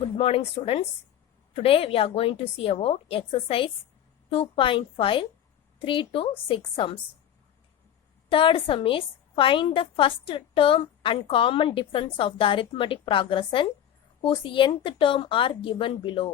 Good morning, students. Today we are going to see about exercise 2.5 3 to 6 sums. Third sum is find the first term and common difference of the arithmetic progression whose nth term are given below.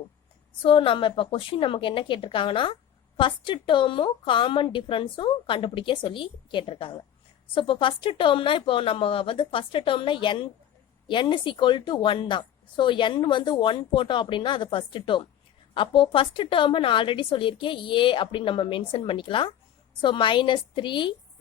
So நம்ம இப்ப question நமக்கு என்ன கேட்டிருக்காங்கன்னா first termம் common differenceம் கண்டுபிடிக்க சொல்லி கேட்டிருக்காங்க. So இப்போ first termனா இப்போ நம்ம வந்து first termனா n is equal to 1 தான். ஸோ n வந்து 1 போட்டோம் அப்படின்னா அது ஃபர்ஸ்ட் டேர்ம். அப்போ ஃபர்ஸ்ட் டேர்மை நான் ஆல்ரெடி சொல்லியிருக்கேன் ஏ அப்படின்னு நம்ம மென்ஷன் பண்ணிக்கலாம். ஸோ -3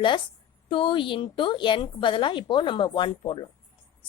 + 2 இன்ட்டு என்க்கு பதிலாக இப்போ நம்ம 1 போடலாம்.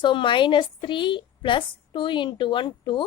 So -3 + 2 into 1 2.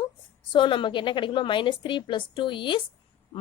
ஸோ நமக்கு என்ன கிடைக்குமா -3 + 2 இஸ்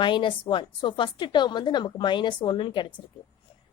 -1. ஸோ ஃபர்ஸ்ட் டேர்ம் வந்து நமக்கு -1ன்னு கிடைச்சிருக்கு.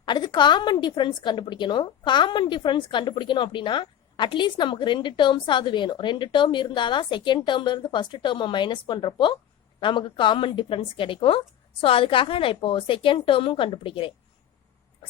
அடுத்து காமன் டிஃபரன்ஸ் கண்டுபிடிக்கணும். காமன் டிஃபரன்ஸ் கண்டுபிடிக்கணும் அப்படின்னா அட்லீஸ்ட் நமக்கு 2 டேர்ம்ஸாவது வேணும். 2 டேர்ம் இருந்தாதான் செகண்ட் டேர்ம்ல இருந்து ஃபர்ஸ்ட் டேர்மை மைனஸ் பண்றப்போ நமக்கு காமன் டிஃபரன்ஸ் கிடைக்கும். ஸோ அதுக்காக நான் இப்போ செகண்ட் டேர்மும் கண்டுபிடிக்கிறேன்.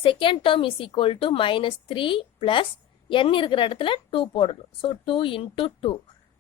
Second term is equal to -3 + n இருக்கிற இடத்துல 2 போடணும். So 2 into 2.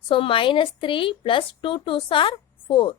So -3 + 2 2s are 4.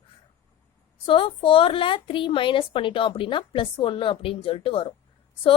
So 4ல 3 மைனஸ் பண்ணிட்டோம் அப்படின்னா +1 அப்படின்னு சொல்லிட்டு வரும். ஸோ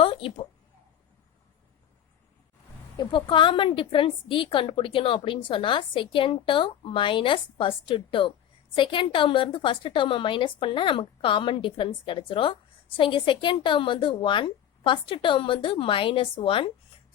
இப்போ காமன் டிஃபரன்ஸ் டி கண்டுபிடிக்கணும் அப்படின்னு சொன்னா second term minus first term. Second டேர்ம்ல இருந்து ஃபர்ஸ்ட் டேர்மை மைனஸ் பண்ணா நமக்கு காமன் டிஃபரன்ஸ் கிடைச்சிரும். ஸோ இங்க செகண்ட் டேர்ம் வந்து 1, ஃபர்ஸ்ட் டேர்ம் வந்து -1.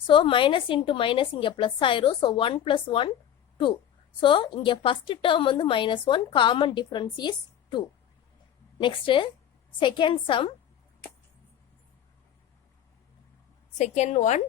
ஸோ மைனஸ் இன்ட்டு மைனஸ் இங்க பிளஸ் ஆயிரும். ஸோ 1 + 1 2. ஸோ இங்க ஃபர்ஸ்ட் டேர்ம் வந்து -1, common difference is 2. Next second sum, second one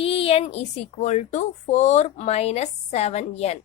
Tn is equal to 4 minus 7n.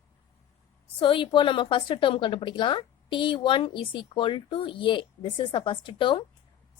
So இப்போ நம்ம first term கண்டுபிடிக்கலாம். T1 is equal to A. This is the first term.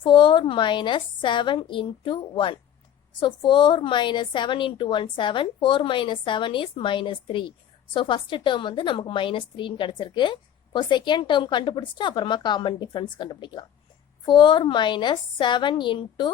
4 minus 7 into 1. So 4 minus 7 into 1 7. 4 minus 7 is -3. So first term வந்து நமக்கு -3 கிடைச்சிருக்கு. இப்போ second term கண்டுபிடிச்சிட்டு அப்புறமா common difference கண்டுபிடிக்கலாம். 4 minus 7 into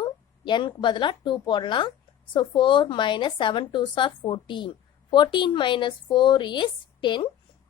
n பதிலா 2 போடலாம். So 4 minus 7 2s are 14. 14 minus 4 is 10.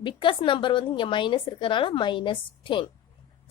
Because number வந்து இங்க மைனஸ் இருக்கறனால -10.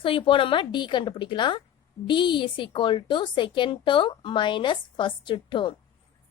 So இப்போ நம்ம D கண்டுபிடிக்கலாம். D is equal to second term minus first term.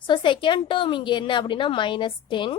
So second term இங்க என்ன அப்படின்னா -10.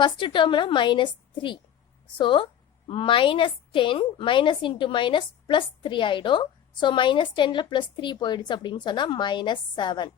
First termனா -3. So -10 minus into minus plus 3 ஆயிடும். So -10ல +3 போயிடுச்சு அப்படின்னு சொன்னா -7.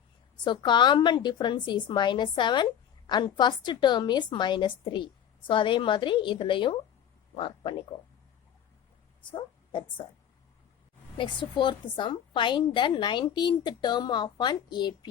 So common difference is -7 and first term is -3. So அதே மாதிரி இதுலயும் மார்க் பண்ணிக்கோ. So that's all. Next fourth sum, find the 19th term of an AP.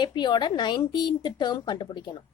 AP ஓட 19th term கண்டுபிடிக்கணும்.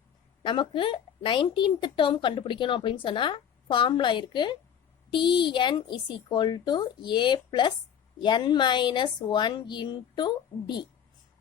நமக்கு 19th term கண்டுபிடிக்கணும் அப்படின்னு சொன்னா ஃபார்முலா இருக்கு. Tn is equal to A plus n minus 1 into D.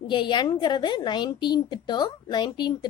இங்க nங்கிறது 19th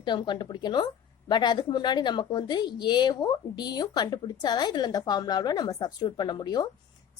term கண்டுபிடிக்கணும். But அதுக்கு முன்னாடி நமக்கு வந்து ஏவும் டியும் கண்டுபிடிச்சாதான் இதுல இந்த ஃபார்முலாவில் நம்ம சப்ஸ்டியூட் பண்ண முடியும்.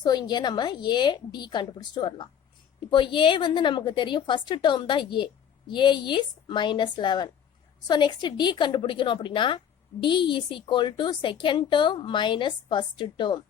ஸோ இங்க நம்ம ஏ டி கண்டுபிடிச்சிட்டு வரலாம். இப்போ ஏ வந்து நமக்கு தெரியும் ஃபர்ஸ்ட் டேர்ம் தான் a. A is -11. So next d கண்டுபிடிக்கணும் அப்படின்னா d is equal to second term minus first term.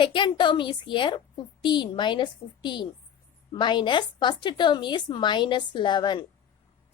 Second term is here 15 -15. Minus first term is -11.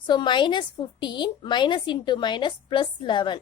So -15 minus into minus plus 11.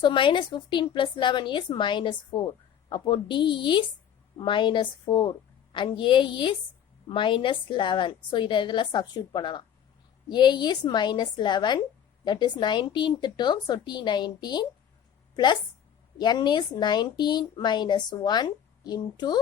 So -15 plus 11 is -4. அப்போ D is -4 and A is -11. So இதெல்லாம் substitute பண்ணலாம். A is -11, that is 19th term. So T19 plus n is 19 minus 1 into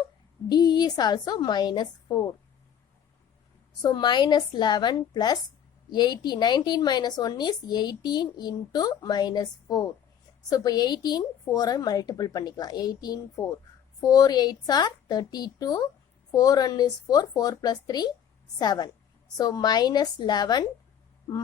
D is also -4. So -11 plus 18. 19 minus 1 is 18 into -4. So இப்போ 18 4 multiple பண்ணிக்கலாம். 18 4. 4 8s are 32. 4 1 is 4. 4 plus 3 7. So -11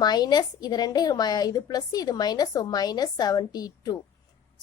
minus இது ரெண்டையும் இது plus இது minus. So -72.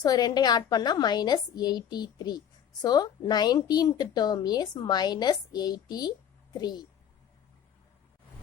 So ரெண்டையும் add பண்ணா -83. So 19th term is -83.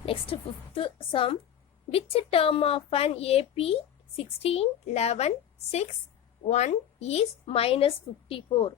Next fifth sum, which term of an AP 16, 11, 6, 1 is minus 54.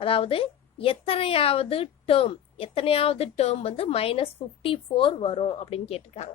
அதாவது எத்தனையாவது டேர்ம் வந்து மைனஸ் 54 வரும் அப்படின்னு கேட்டிருக்காங்க.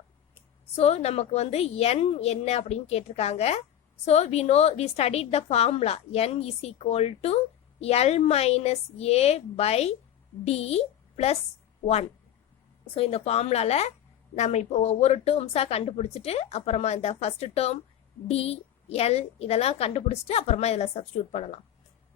ஸோ நமக்கு வந்து n என்ன அப்படின்னு கேட்டிருக்காங்க. So we studied the formula n is equal to L minus A by D plus 1. So இந்த ஃபார்முலாவில் நம்ம இப்போ ஒவ்வொரு டேர்ம்ஸாக கண்டுபிடிச்சிட்டு அப்புறமா இந்த ஃபர்ஸ்ட் டேர்ம் டி எல் இதெல்லாம் கண்டுபிடிச்சிட்டு அப்புறமா இதில் சப்ஸ்டியூட் பண்ணலாம்.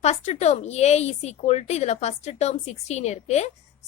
First term A is equal to இதில் ஃபர்ஸ்ட் டேர்ம் 16 இருக்கு.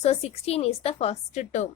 So 16 is the first term.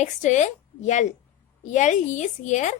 Next L is here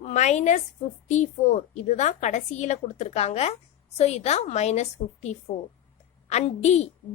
minus 54. இதுதான் கடைசியில் கொடுத்துருக்காங்க. ஸோ இதுதான் மைனஸ் 54. அண்ட்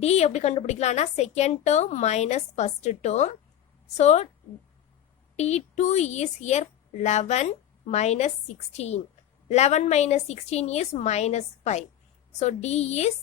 டி எப்படி கண்டுபிடிக்கலாம்னா second term minus first term. So T2 is here 11 minus 16. 11 minus 16 is minus 5. So D is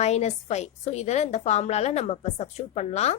minus 5. So இதில் இந்த ஃபார்முலாவில் நம்ம இப்போ சப்ஸ்டியூட் பண்ணலாம்.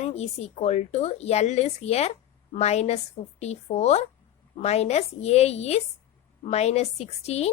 N is equal to L is here minus 54 minus A is minus 16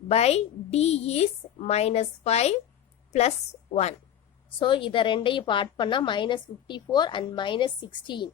by D is minus 5 plus 1. So இதை ரெண்டையும் இப்போ add பண்ணால் மைனஸ் 54 அண்ட் மைனஸ் 16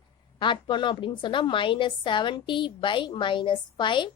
ஆட் பண்ணோம் அப்படின்னு சொன்னால் minus 70 by minus 5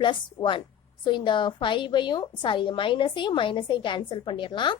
plus 1. So இந்த 5ஐயும் சாரி இந்த மைனஸையும் கேன்சல் பண்ணிடலாம்.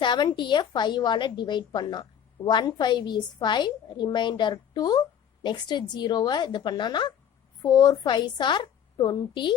70யை 5ஆல் டிவைட் பண்ணோம். 1 5 is 5, ரிமைண்டர் 2. நெக்ஸ்ட் 0வை இது பண்ணோன்னா 4 5s are 20,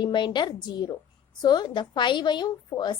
ரிமைண்டர் 0. ஸோ இந்த 5ஐயும்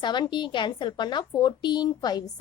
70யும் கேன்சல் பண்ணால் 14 5s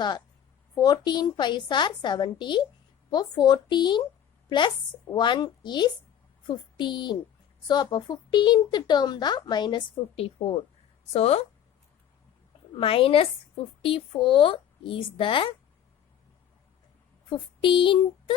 are 70. இப்போ 14 plus 1 is 15. So அப்போ 15th term தான் minus 54. So minus 54 is the 50th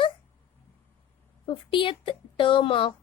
term of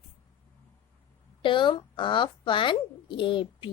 an AP.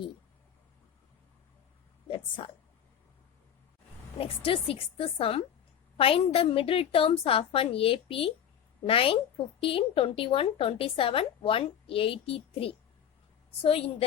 That's all. Next, sixth sum. Find the middle terms of an AP 9, 15, 21, 27, 183. So இந்த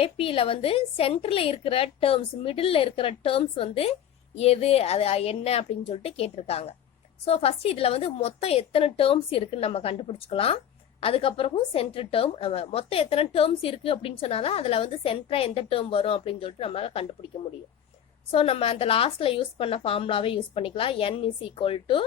ஏபியில் வந்து சென்டரில் இருக்கிற terms middle இருக்கிற terms வந்து எது அது என்ன அப்படின்னு சொல்லிட்டு கேட்டிருக்காங்க. ஸோ ஃபர்ஸ்ட் இதில் வந்து மொத்தம் எத்தனை டேர்ம்ஸ் இருக்குன்னு நம்ம கண்டுபிடிச்சிக்கலாம். அதுக்கப்புறமும் சென்டர் டேர்ம் மொத்தம் எத்தனை டேர்ம்ஸ் இருக்கு அப்படின்னு சொன்னாதான் அதில் வந்து சென்டரா எந்த டேர்ம் வரும் அப்படின்னு சொல்லிட்டு நம்மளால கண்டுபிடிக்க முடியும். ஸோ நம்ம அந்த லாஸ்ட்ல யூஸ் பண்ண ஃபார்முலாவே யூஸ் பண்ணிக்கலாம். n is equal to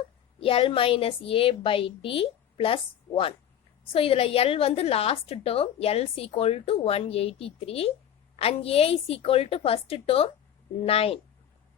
L minus A by D plus 1. So இதில் L வந்து last term L is equal to 183 and A is equal to first term 9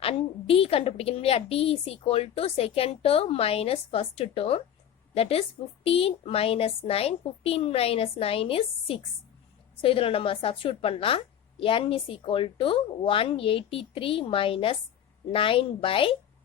and D கண்டுபிடிக்கணும் இல்லையா. D is equal to second term minus first term, that is 15 minus 9. 15 minus 9 is 6. So இதில் நம்ம substitute பண்ணலாம். n is equal to 183 minus 9 by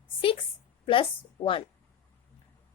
6 plus 1.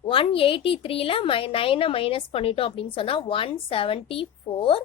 183ல 9 minus பண்ணிட்டோம் அப்படின்னு சொன்னா 174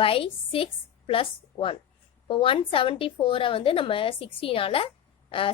by 6 plus 1. இப்போ 174 வந்து நம்ம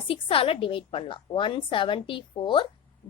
6ஆல டிவைட் பண்ணலாம். 174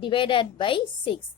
divided by 6.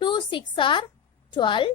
2 6 are 12,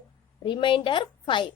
remainder 5.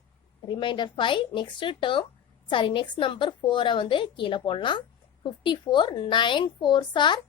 Remainder 5. Next term next number 4 வந்து கீழே போடலாம். 54 9 4s are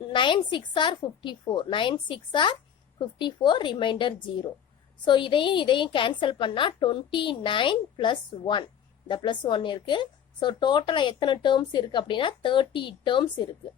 9 6 are 54. 9 6 are 54, remainder 0. So இதையும் கேன்சல் பண்ணா 29 plus 1. இந்த plus 1 இருக்கு. ஸோ டோட்டலா எத்தனை டேர்ம்ஸ் இருக்கு அப்படின்னா 30 டேர்ம்ஸ் இருக்கு.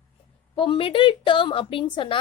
இப்போ மிடில் டேர்ம் அப்படின்னு சொன்னா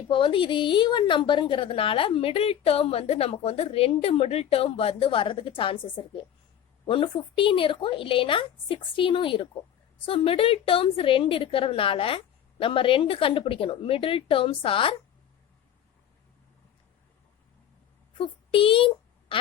இப்போ வந்து இது ஈவன் நம்பருங்கிறதுனால மிடில் டேர்ம் வந்து நமக்கு வந்து 2 மிடில் டேர்ம் வந்து வர்றதுக்கு சான்சஸ் இருக்கு. ஒன்று 15 இருக்கும், இல்லைன்னா 16 இருக்கும். ஸோ மிடில் டேர்ம்ஸ் 2 இருக்கிறதுனால நம்ம 2 கண்டுபிடிக்கணும். மிடில் டேர்ம்ஸ் ஆர் 15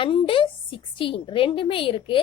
and 16 ரெண்டுமே இருக்கு.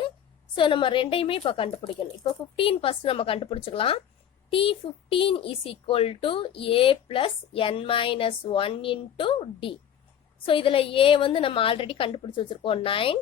ஸோ நம்ம ரெண்டையுமே இப்போ கண்டுபிடிக்கணும். இப்போ 15 ஃபர்ஸ்ட் நம்ம கண்டுபிடிச்சிக்கலாம். T15 is equal to A plus n minus 1 into D. So இதில் A வந்து நம்ம ஆல்ரெடி கண்டுபிடிச்சு வச்சிருக்கோம் 9,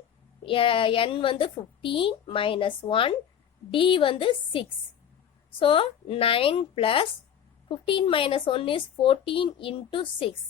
n வந்து 15 minus 1, D வந்து 6. So 9 plus 15 minus 1 is 14 into 6.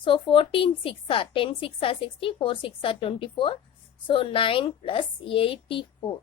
So 14 6 are 10 6 are 60, 4 6 are 24. So 9 + 84.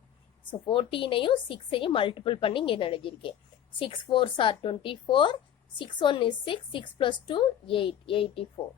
So 14ஐயும் 6ஐயும் multiple பண்ணி இங்கே எழுதியிருக்கேன். 6 4s are 24, 6 1 is 6, 6 + 2 8, 84.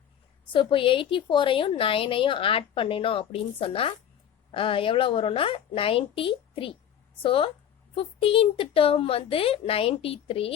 ஸோ இப்போ 84ஐயும் 9ஐயும் ஆட் பண்ணினோம் அப்படின்னு சொன்னால் எவ்வளோ வரும்னா 93. ஸோ 15th டேர்ம் வந்து 93.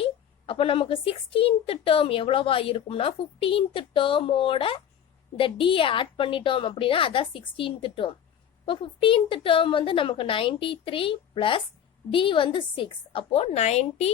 அப்போ நமக்கு 16th டேர்ம் எவ்வளவா இருக்கும்னா 15th டேர்மோட இந்த டி ஆட் பண்ணிட்டோம் அப்படின்னா அதான் 16th டேர்ம். இப்போ 15th டேர்ம் வந்து நமக்கு 93 + டி வந்து 6. அப்போ 94